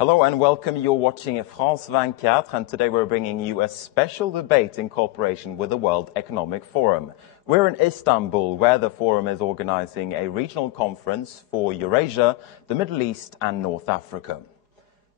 Hello and welcome. You're watching France 24, and today we're bringing you a special debate in cooperation with the World Economic Forum. We're in Istanbul, where the forum is organizing a regional conference for Eurasia, the Middle East and North Africa.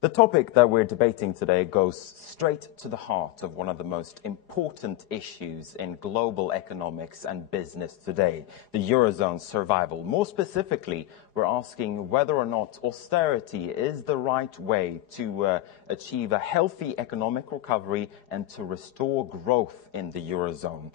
The topic that we're debating today goes straight to the heart of one of the most important issues in global economics and business today, the Eurozone's survival. More specifically, we're asking whether or not austerity is the right way to achieve a healthy economic recovery and to restore growth in the Eurozone.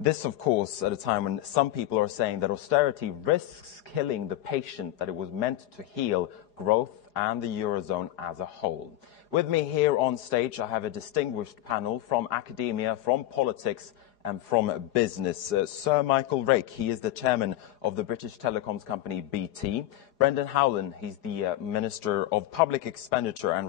This, of course, at a time when some people are saying that austerity risks killing the patient that it was meant to heal, growth and the Eurozone as a whole. With me here on stage, I have a distinguished panel from academia, from politics and from business. Sir Michael Rake, he is the chairman of the British telecoms company BT. Brendan Howlin, he's the Minister of Public Expenditure and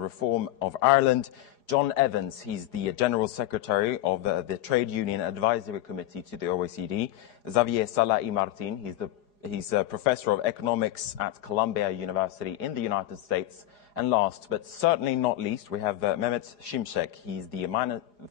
Reform of Ireland. John Evans, he's the General Secretary of the Trade Union Advisory Committee to the OECD. Xavier Salah-i-Martin, he's a professor of economics at Columbia University in the United States. And last, but certainly not least, we have Mehmet Şimşek. He's the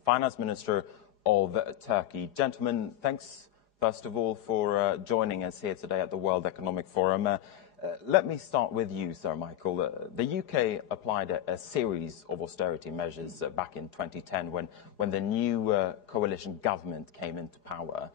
finance minister of Turkey. Gentlemen, thanks, first of all, for joining us here today at the World Economic Forum. Let me start with you, Sir Michael. The UK applied a series of austerity measures back in 2010 when the new coalition government came into power.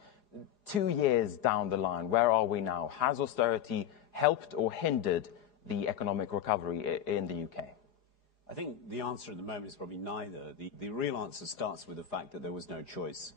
2 years down the line, where are we now? Has austerity helped or hindered the economic recovery in the UK? I think the answer at the moment is probably neither. The real answer starts with the fact that there was no choice.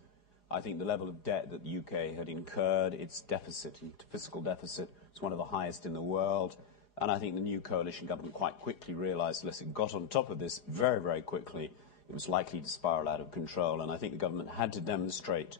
I think the level of debt that the UK had incurred, its deficit, fiscal deficit, was one of the highest in the world. And I think the new coalition government quite quickly realized, unless it got on top of this very, very quickly, it was likely to spiral out of control. And I think the government had to demonstrate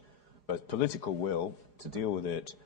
both political will to deal with it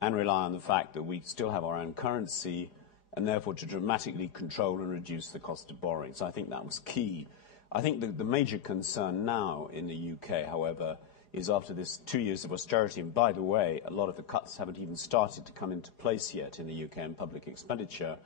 and rely on the fact that we still have our own currency and therefore to dramatically control and reduce the cost of borrowing. So I think that was key. I think the major concern now in the UK, however, is after this 2 years of austerity, and by the way, a lot of the cuts haven't even started to come into place yet in the UK in public expenditure,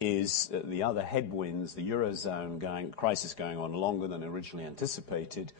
is the other headwinds, the Eurozone crisis going on longer than originally anticipated.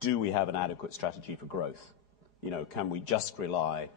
Do we have an adequate strategy for growth? You know, can we just rely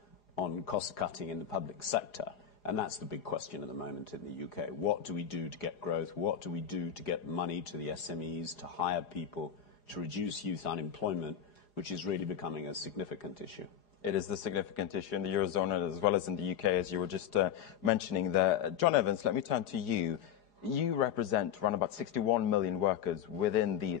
on cost cutting in the public sector? And that's the big question at the moment in the UK. What do we do to get growth? What do we do to get money to the SMEs, to hire people, to reduce youth unemployment, which is really becoming a significant issue? It is the significant issue in the Eurozone as well as in the UK, as you were just mentioning there. John Evans, let me turn to you. You represent around about 61 million workers within the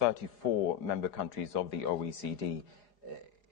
34 member countries of the OECD.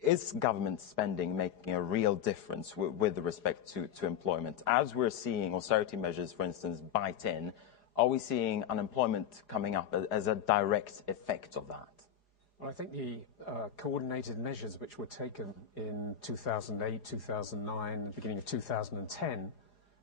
Is government spending making a real difference with respect to employment? As we're seeing austerity measures, for instance, bite in, are we seeing unemployment coming up as a direct effect of that? Well, I think the coordinated measures which were taken in 2008, 2009, and the beginning of 2010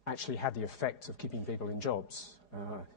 actually had the effect of keeping people in jobs.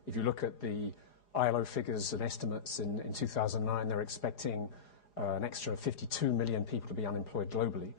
If you look at the ILO figures and estimates in 2009, they're expecting an extra 52 million people to be unemployed globally.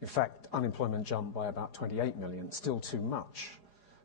In fact, unemployment jumped by about 28 million, still too much.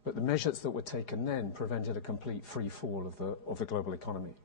But the measures that were taken then prevented a complete free fall of the global economy.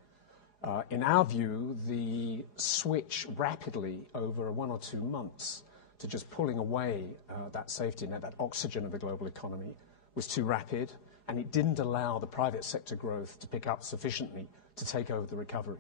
In our view, the switch rapidly over 1 or 2 months to just pulling away that safety net, that oxygen of the global economy, was too rapid, and it didn't allow the private sector growth to pick up sufficiently to take over the recovery.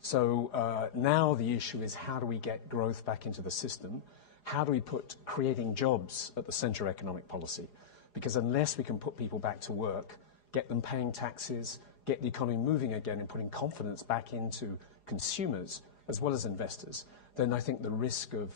So now the issue is, how do we get growth back into the system? How do we put creating jobs at the centre of economic policy? Because unless we can put people back to work, get them paying taxes, get the economy moving again and putting confidence back into consumers as well as investors, then I think the risk of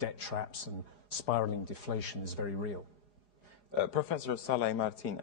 debt traps and spiralling deflation is very real. Professor Salah-i-Martin,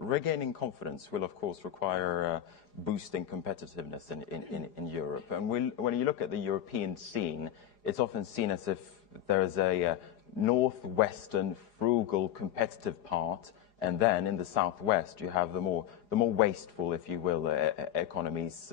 regaining confidence will, of course, require boosting competitiveness in Europe. And when you look at the European scene, it's often seen as if there is a northwestern, frugal, competitive part, and then in the southwest you have the more wasteful, if you will, economies.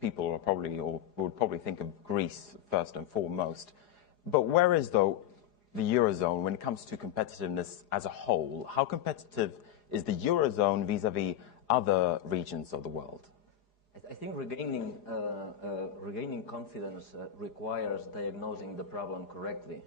People are probably, or would probably think of Greece first and foremost. But where is, though, the Eurozone when it comes to competitiveness as a whole? How competitive is the Eurozone vis-à-vis other regions of the world? I think regaining confidence requires diagnosing the problem correctly.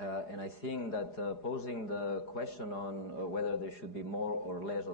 And I think that posing the question on whether there should be more or less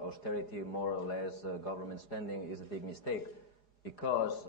austerity, more or less government spending is a big mistake, because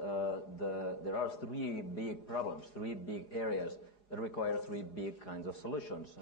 there are three big problems, three big areas that require three big kinds of solutions.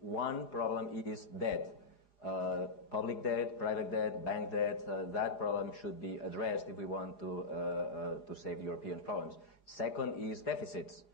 One problem is debt. Public debt, private debt, bank debt, that problem should be addressed if we want to save European problems. Second is deficits.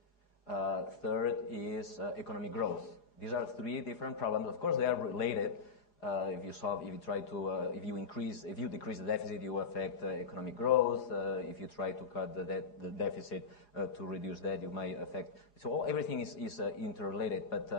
Third is economic growth. These are three different problems. Of course, they are related. If you decrease the deficit, you affect economic growth. If you try to cut the deficit to reduce debt, you may affect. So everything is interrelated. But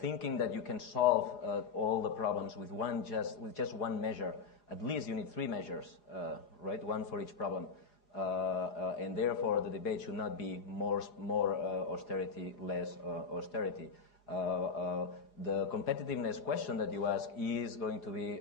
thinking that you can solve all the problems with just one measure, at least you need three measures, right? One for each problem. And therefore, the debate should not be more austerity, less austerity. The competitiveness question that you ask is going to be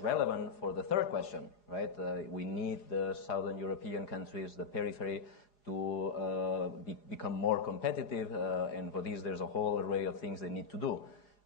relevant for the third question, right? We need the southern European countries, the periphery, to become more competitive, and for this there's a whole array of things they need to do.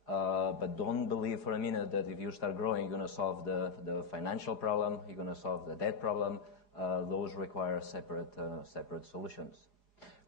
But don't believe for a minute that if you start growing, you're going to solve the financial problem, you're going to solve the debt problem. Those require separate solutions.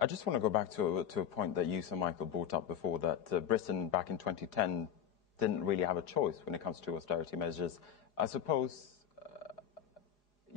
I just want to go back to a point that you, Sir Michael, brought up before, that Britain back in 2010 didn't really have a choice when it comes to austerity measures. I suppose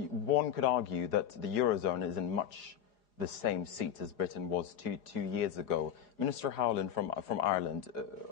one could argue that the Eurozone is in much the same seat as Britain was two years ago. Minister Howland from Ireland,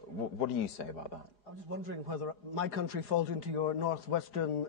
what do you say about that? I was just wondering whether my country falls into your northwestern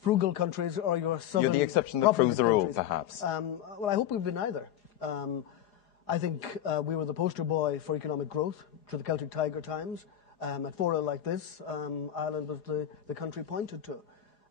frugal countries or your southern... You're the exception that proves the rule, perhaps. Well, I hope we've been neither. I think we were the poster boy for economic growth through the Celtic Tiger times. At fora like this, Ireland was the country pointed to.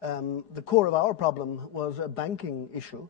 The core of our problem was a banking issue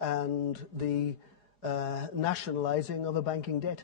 and the nationalising of a banking debt.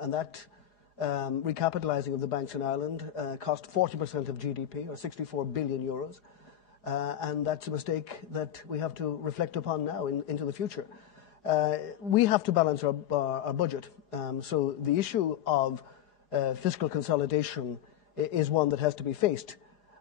And that recapitalising of the banks in Ireland cost 40% of GDP, or 64 billion euros. And that's a mistake that we have to reflect upon now into the future. We have to balance our budget. So the issue of fiscal consolidation is one that has to be faced.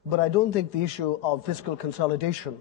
But I don't think the issue of fiscal consolidation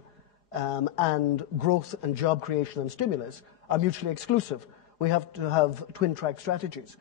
and growth and job creation and stimulus are mutually exclusive. We have to have twin-track strategies.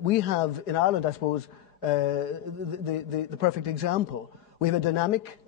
We have, in Ireland, I suppose, the perfect example. We have a dynamic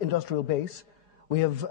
industrial base. We have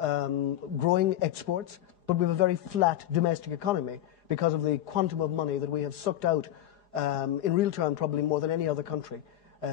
growing exports, but we have a very flat domestic economy because of the quantum of money that we have sucked out, in real terms, probably more than any other country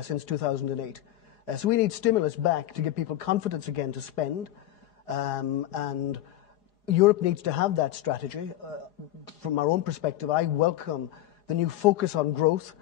since 2008. So we need stimulus back to give people confidence again to spend, and Europe needs to have that strategy. From our own perspective, I welcome the new focus on growth,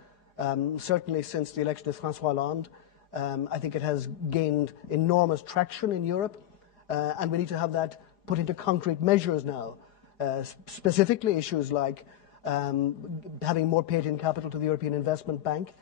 certainly since the election of François Hollande. I think it has gained enormous traction in Europe, and we need to have that put into concrete measures now, specifically issues like having more paid-in capital to the European Investment Bank.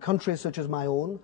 Countries such as my own,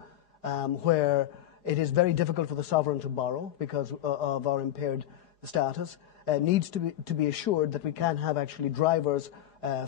where it is very difficult for the sovereign to borrow because of our impaired status, needs to be assured that we can have actually drivers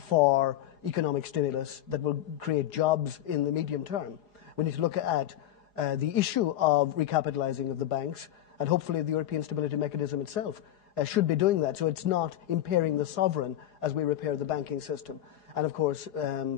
for economic stimulus that will create jobs in the medium term. We need to look at the issue of recapitalising of the banks, and hopefully the European Stability Mechanism itself should be doing that, so it's not impairing the sovereign as we repair the banking system. And of course,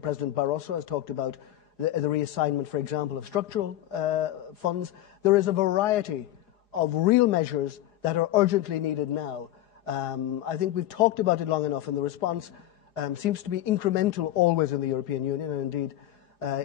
President Barroso has talked about the reassignment, for example, of structural funds. There is a variety of real measures that are urgently needed now. I think we've talked about it long enough, and the response seems to be incremental always in the European Union, and indeed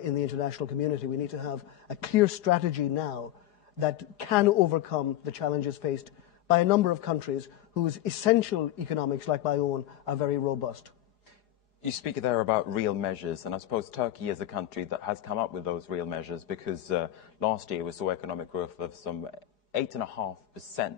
in the international community. We need to have a clear strategy now that can overcome the challenges faced by a number of countries whose essential economics, like my own, are very robust. You speak there about real measures, and I suppose Turkey is a country that has come up with those real measures, because last year we saw economic growth of some 8.5%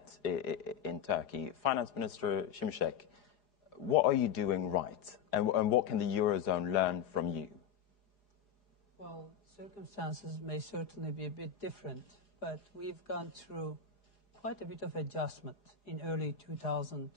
in Turkey. Finance Minister Şimşek, what are you doing right, and what can the Eurozone learn from you? Well, circumstances may certainly be a bit different, but we've gone through quite a bit of adjustment in early 2000,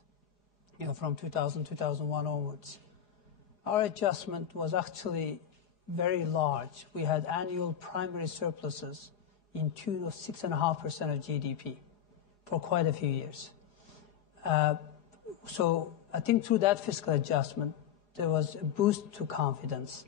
from 2000, 2001 onwards. Our adjustment was actually very large. We had annual primary surpluses in tune of 6.5% of GDP for quite a few years. So I think through that fiscal adjustment, there was a boost to confidence.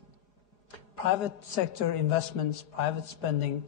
Private sector investments, private spending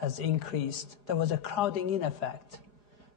has increased. There was a crowding in effect.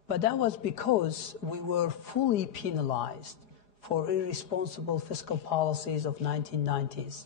But that was because we were fully penalized for irresponsible fiscal policies of 1990s.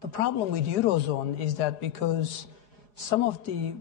The problem with Eurozone is that because some of the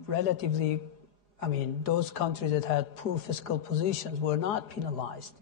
those countries that had poor fiscal positions were not penalized.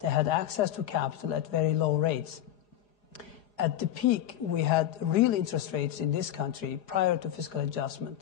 They had access to capital at very low rates. At the peak, we had real interest rates in this country prior to fiscal adjustment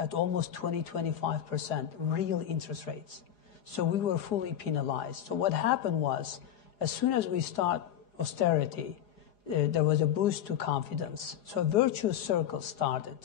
at almost 20-25% real interest rates. So we were fully penalized. So what happened was, as soon as we start austerity, there was a boost to confidence. So a virtuous circle started.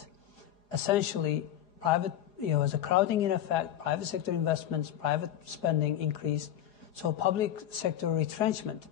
Essentially, as a crowding in effect, private sector investments, private spending increased. So public sector retrenchment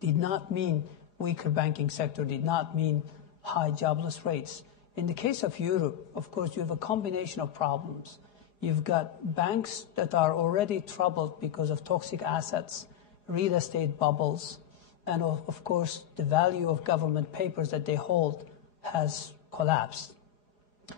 did not mean weaker banking sector, did not mean high jobless rates. In the case of Europe, of course, you have a combination of problems. You've got banks that are already troubled because of toxic assets, real estate bubbles, and of course, the value of government papers that they hold has collapsed.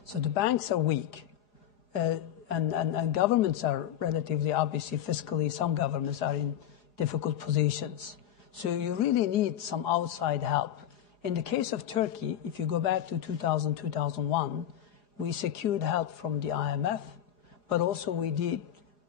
So the banks are weak, and governments are relatively, obviously, fiscally, some governments are in difficult positions. So you really need some outside help. In the case of Turkey, if you go back to 2000, 2001, we secured help from the IMF, but also we did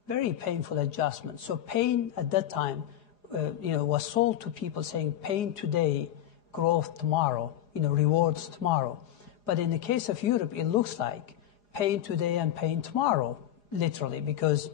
very painful adjustments. So pain at that time, was sold to people saying pain today, growth tomorrow, rewards tomorrow. But in the case of Europe, it looks like pain today and pain tomorrow, literally, because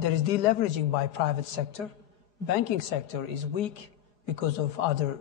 there is deleveraging by private sector. Banking sector is weak because of other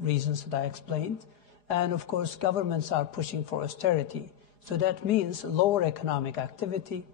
reasons that I explained. And of course, governments are pushing for austerity. So that means lower economic activity.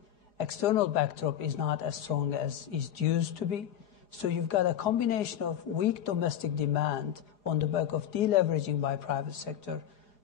External backdrop is not as strong as it used to be. So you've got a combination of weak domestic demand on the back of deleveraging by private sector,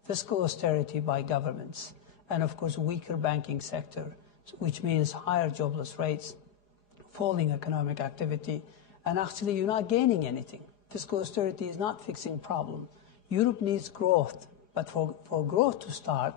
fiscal austerity by governments, and of course weaker banking sector, which means higher jobless rates, falling economic activity, and actually you're not gaining anything. Fiscal austerity is not fixing problem. Europe needs growth, but for growth to start,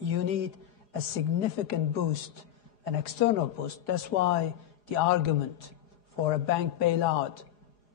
you need a significant boost, an external boost. That's why the argument for a bank bailout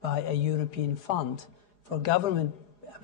by a European fund, for government,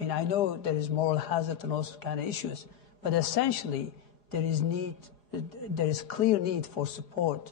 I know there is moral hazard and all kind of issues, but essentially there is clear need for support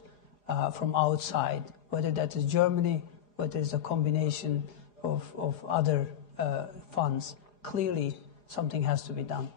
from outside, whether that is Germany, whether it's a combination of other funds. Clearly, something has to be done.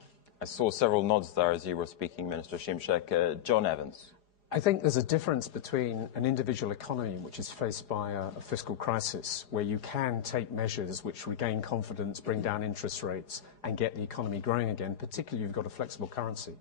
I saw several nods there as you were speaking, Minister Şimşek. John Evans. I think there's a difference between an individual economy which is faced by a fiscal crisis, where you can take measures which regain confidence, bring down interest rates, and get the economy growing again, particularly if you've got a flexible currency.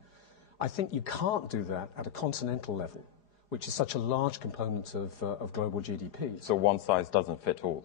I think you can't do that at a continental level, which is such a large component of global GDP. So one size doesn't fit all.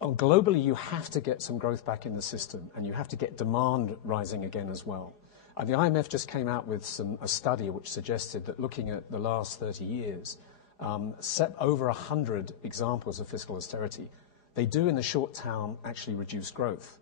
Globally, you have to get some growth back in the system, and you have to get demand rising again as well. The IMF just came out with a study which suggested that looking at the last 30 years, over 100 examples of fiscal austerity, they do in the short term actually reduce growth.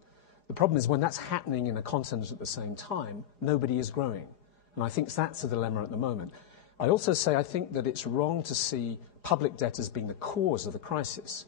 The problem is when that's happening in a continent at the same time, nobody is growing. And I think that's a dilemma at the moment. I also say I think that it's wrong to see public debt as being the cause of the crisis.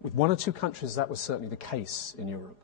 With one or two countries, that was certainly the case in Europe.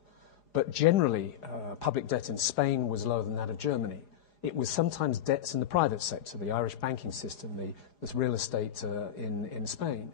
But generally, public debt in Spain was lower than that of Germany. It was sometimes debts in the private sector, the Irish banking system, this real estate in Spain.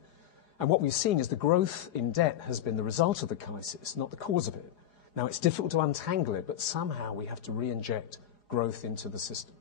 And what we've seen is the growth in debt has been the result of the crisis, not the cause of it. Now, it's difficult to untangle it, but somehow we have to re-inject growth into the system.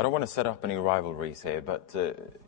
I don't want to set up any rivalries here, but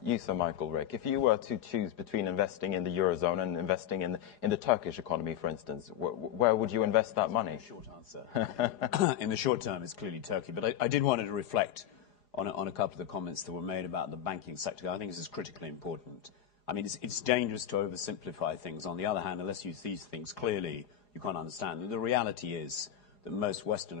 you, Sir Michael Rick, if you were to choose between investing in the Eurozone and investing in the Turkish economy, for instance, where would you invest that money? Short answer. In the short term, it's clearly Turkey. But I did want to reflect on a couple of the comments that were made about the banking sector. I think this is critically important. I mean, it's dangerous to oversimplify things. On the other hand, unless you see things clearly, you can't understand them. The reality is that most Western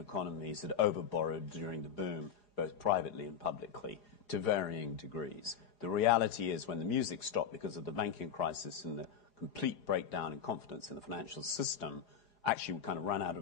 economies had overborrowed during the boom, both privately and publicly, to varying degrees. The reality is when the music stopped because of the banking crisis and the complete breakdown in confidence in the financial system, actually we kind of run out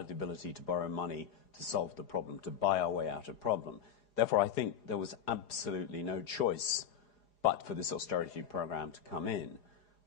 of the ability to borrow money to solve the problem, to buy our way out of problem. Therefore, I think there was absolutely no choice but for this austerity program to come in.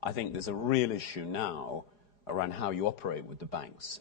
I think there's a real issue now around how you operate with the banks,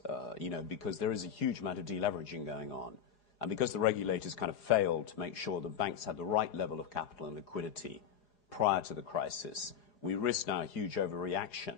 because there is a huge amount of deleveraging going on. And because the regulators kind of failed to make sure the banks had the right level of capital and liquidity prior to the crisis, we risk now a huge overreaction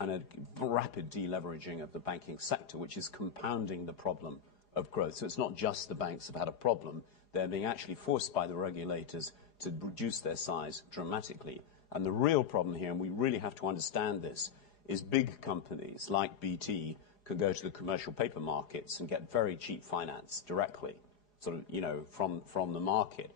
and a rapid deleveraging of the banking sector, which is compounding the problem of growth. So it's not just the banks have had a problem. They're being actually forced by the regulators to reduce their size dramatically. And the real problem here, and we really have to understand this, is big companies like BT could go to the commercial paper markets and get very cheap finance directly, sort of, from the market.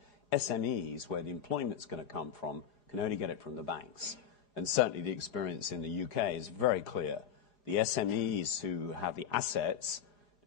SMEs, where the employment's going to come from, can only get it from the banks. And certainly the experience in the UK is very clear. The SMEs who have the assets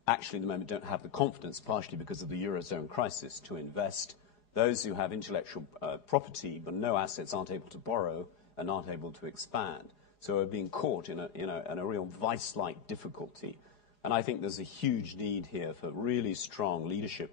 actually at the moment don't have the confidence, partially because of the Eurozone crisis, to invest. Those who have intellectual property but no assets aren't able to borrow and aren't able to expand. So we're being caught in a real vice-like difficulty. And I think there's a huge need here for really strong leadership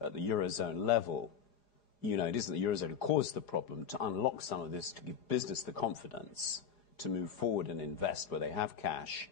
at the Eurozone level. It isn't the Eurozone who caused the problem, to unlock some of this, to give business the confidence to move forward and invest where they have cash,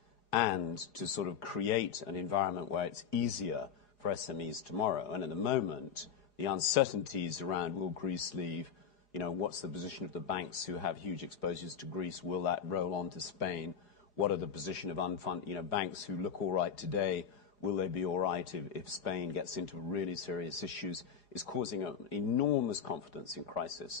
and to sort of create an environment where it's easier for SMEs tomorrow. And at the moment, the uncertainties around will Greece leave, what's the position of the banks who have huge exposures to Greece? Will that roll on to Spain? What are the position of unfunded, banks who look all right today? Will they be all right if Spain gets into really serious issues? Is causing an enormous confidence in crisis,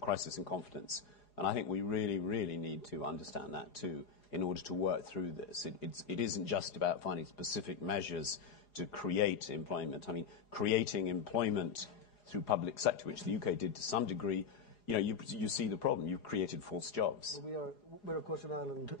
crisis in confidence. And I think we really, really need to understand that too in order to work through this. It isn't just about finding specific measures to create employment. I mean, creating employment through public sector, which the UK did to some degree, you see the problem. You've created false jobs. Well, we're of course in Ireland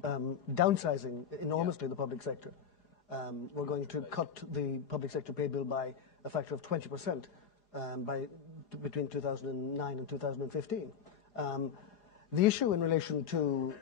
downsizing enormously the public sector. We're going to cut the public sector pay bill by a factor of 20% between 2009 and 2015. The issue in relation to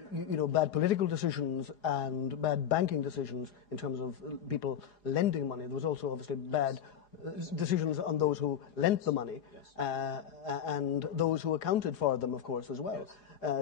bad political decisions and bad banking decisions in terms of people lending money, there was also obviously bad decisions on those who lent the money, and those who accounted for them, of course, as well.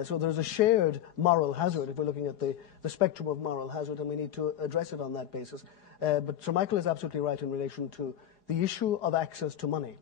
So there's a shared moral hazard if we're looking at the spectrum of moral hazard, and we need to address it on that basis. But Sir Michael is absolutely right in relation to the issue of access to money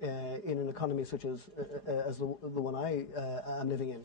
in an economy such as the one I am living in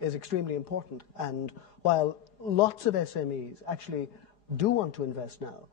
is extremely important. And while lots of SMEs actually do want to invest now,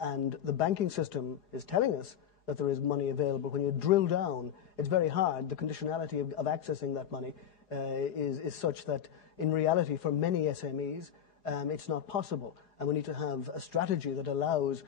and the banking system is telling us that there is money available, when you drill down, it's very hard. The conditionality of accessing that money is such that, in reality, for many SMEs, it's not possible. And we need to have a strategy that allows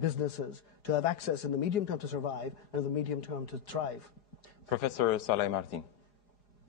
businesses to have access in the medium term to survive and in the medium term to thrive. Professor Saleh Martin.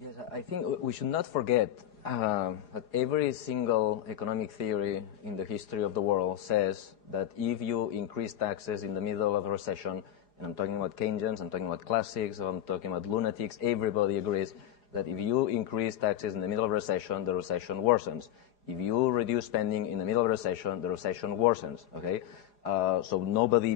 Yes, I think we should not forget that every single economic theory in the history of the world says that if you increase taxes in the middle of a recession, and I'm talking about Keynesians, I'm talking about classics, I'm talking about lunatics, everybody agrees that if you increase taxes in the middle of a recession, the recession worsens. If you reduce spending in the middle of a recession, the recession worsens, okay? So nobody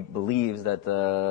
believes that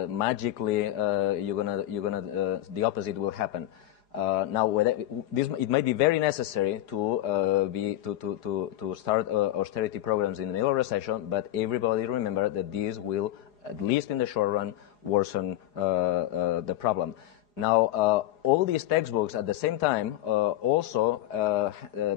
magically the opposite will happen. Now, it might be very necessary to start austerity programs in the middle of recession, but everybody remember that this will, at least in the short run, worsen the problem. Now, all these textbooks at the same time also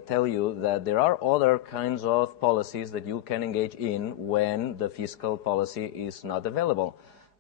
tell you that there are other kinds of policies that you can engage in when the fiscal policy is not available.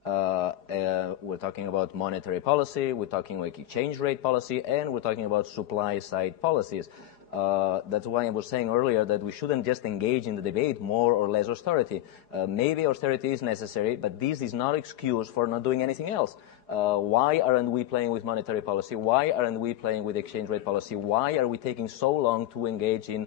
We're talking about monetary policy, we're talking about exchange rate policy, and we're talking about supply side policies. That's why I was saying earlier that we shouldn't just engage in the debate more or less austerity. Maybe austerity is necessary, but this is not excuse for not doing anything else. Why aren't we playing with monetary policy? Why aren't we playing with exchange rate policy? Why are we taking so long to engage in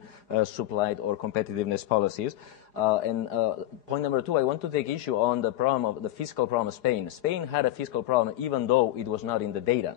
supply or competitiveness policies? Point number two, I want to take issue on the problem of the fiscal problem of Spain. Spain had a fiscal problem even though it was not in the data.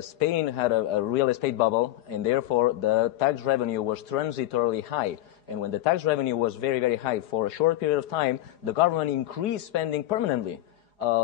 Spain had a real estate bubble, and therefore the tax revenue was transitorily high. And when the tax revenue was very, very high for a short period of time, the government increased spending permanently.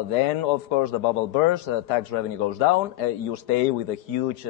Then, of course, the bubble bursts, tax revenue goes down, you stay with a huge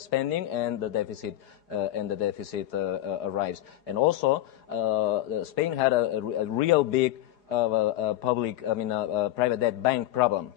spending, and the deficit arrives. And also, Spain had a real big private debt bank problem.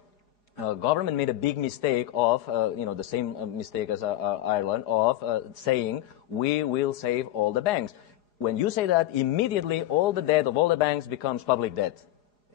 Government made a big mistake of, the same mistake as Ireland, of saying we will save all the banks. When you say that, immediately all the debt of all the banks becomes public debt.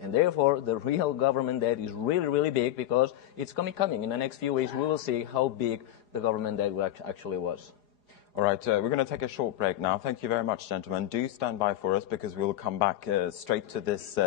And therefore, the real government debt is really, really big because it's coming. In the next few weeks, we will see how big the government debt actually was. All right, we're going to take a short break now. Thank you very much, gentlemen. Do stand by for us because we will come back straight to this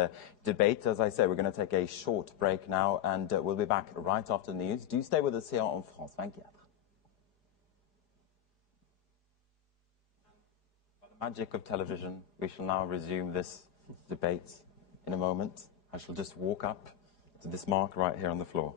debate. As I said, we're going to take a short break now, and we'll be back right after the news. Do stay with us here on France 24. By the magic of television, we shall now resume this debate in a moment. I shall just walk up to this mark right here on the floor.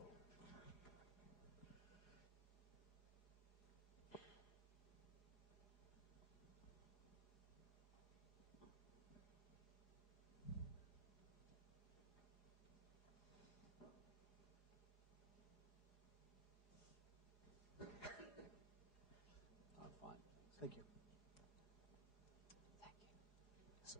Thank you.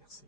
Merci.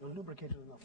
You're lubricated enough.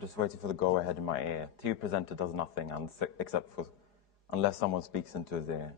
Just waiting for the go-ahead in my ear. TV presenter does nothing except for unless someone speaks into his ear.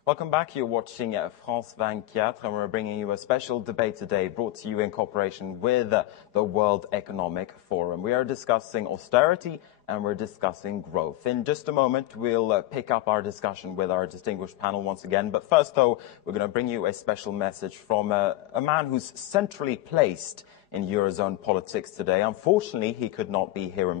Welcome back. You're watching France 24, and we're bringing you a special debate today brought to you in cooperation with the World Economic Forum. We are discussing austerity and we're discussing growth. In just a moment, we'll pick up our discussion with our distinguished panel once again. But first, though, we're going to bring you a special message from a man who's centrally placed in Eurozone politics today. Unfortunately, he could not be here in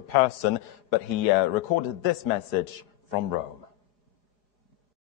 person, but he recorded this message from Rome.